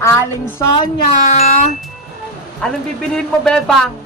Aling Sonia! Anong bibilhin mo, Bebang?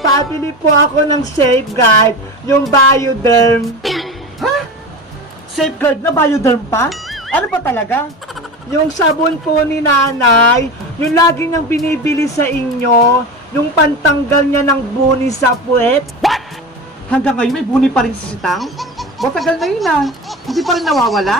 Pabili po ako ng Safeguard, yung Bioderm. Ha? Safeguard na Bioderm pa? Ano pa talaga? Yung sabon po ni nanay, yung lagi niyang binibili sa inyo, yung pantanggal niya ng buni sa puwet. What? Hanggang ngayon may buni pa rin si Sitang? Matagal na yun ah. Hindi pa rin nawawala?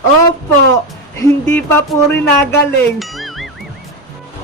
Opo, hindi pa po rin nagaling.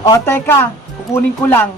O, teka, kukunin ko lang.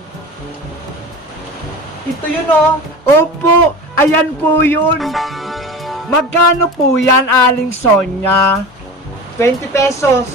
Ito yun oh. Opo, ayan po yun. Magkano po yan, Aling Sonia? 20 pesos.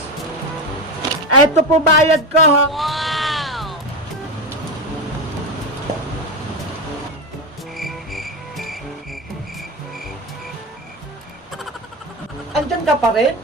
Eto po bayad ko ha. Wow! Andyan ka pa rin?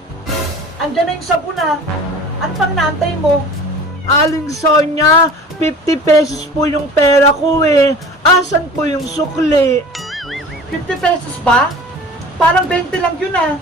Andyan na yung sabon ha. Ano pang naantay mo? Aling Sonia, 50 pesos po yung pera ko eh. Asan po yung sukli? 50 pesos ba? Parang 20 lang yun ah.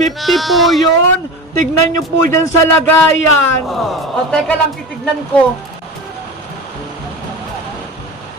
50 po yun! Tignan nyo po dyan sa lagayan! O, teka lang, titignan ko.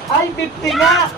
Ay, 50 nga!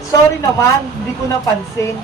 Sorry naman, hindi ko napansin.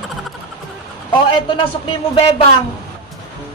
O, eto na, sukli mo, Bebang.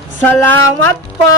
Salamat po!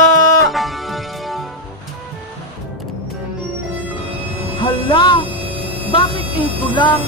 Hala! Bakit ito lang?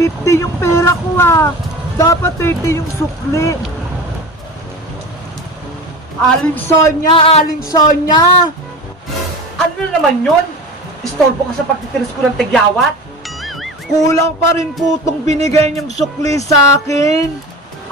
50 yung pera ko ah! Dapat 30 yung sukli. Aling Sonia! Aling Sonia! Ano na naman yun? Istorbo ka sa pagtitiris ko ng tigyawat? Kulang pa rin po itong binigay niyong sukli sa akin.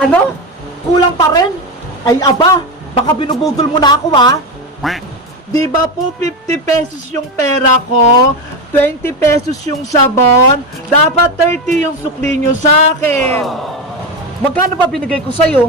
Ano? Kulang pa rin? Ay aba, baka binubudol mo na ako ha? Di ba po 50 pesos yung pera ko? 20 pesos yung sabon? Dapat 30 yung sukli niyo sa akin. Magkano ba binigay ko sa'yo?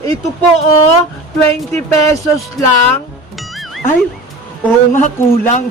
Ito po oh, 20 pesos lang. Ay, oo nga, kulang.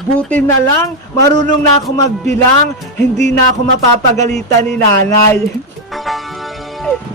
Buti na lang, marunong na ako magbilang. Hindi na ako mapapagalitan ni nanay.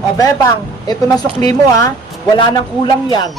O Bebang, ito na sukli mo ha. Wala nang kulang yan.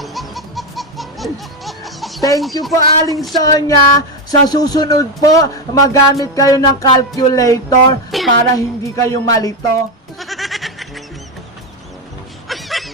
Thank you po, Aling Sonia. Sa susunod po, magamit kayo ng calculator para hindi kayo malito.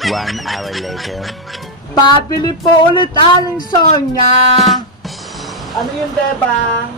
1 hour later. Pabili po ulit, Aling Sonia. Ano yun, Bebang?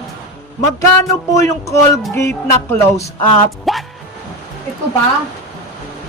Magkano po yung Colgate na close-up? What? Ito ba?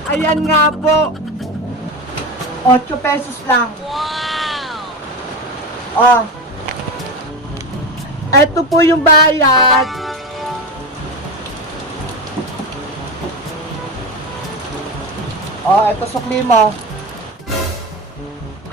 Ayan nga po. 8 pesos lang. Wow! Oh. Ito po yung bayad. Oh, ito sukli mo.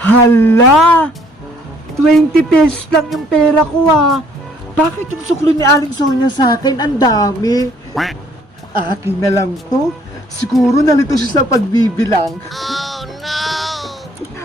Hala! 20 pesos lang yung pera ko ah. Bakit yung sukli ni Aling Sonia sa akin ang dami? Akin na lang to. Siguro nalito siya sa pagbibilang. Oh no!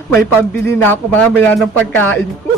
May pambili na ako mamaya ng pagkain ko.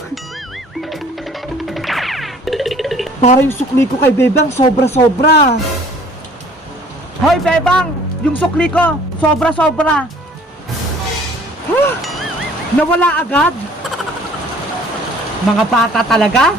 Para yung sukli ko kay Bebang sobra-sobra. Hoy Bebang! Yung sukli ko, sobra-sobra. Huh? Nawala agad. Mga bata talaga.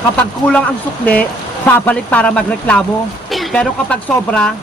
Kapag kulang ang sukli, babalik para magreklamo. Pero kapag sobra,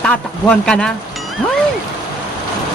tatakbuhan ka na. Ay!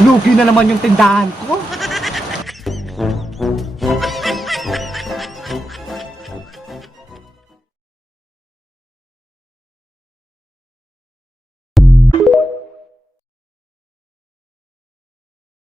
Lugi na naman yung tindahan ko.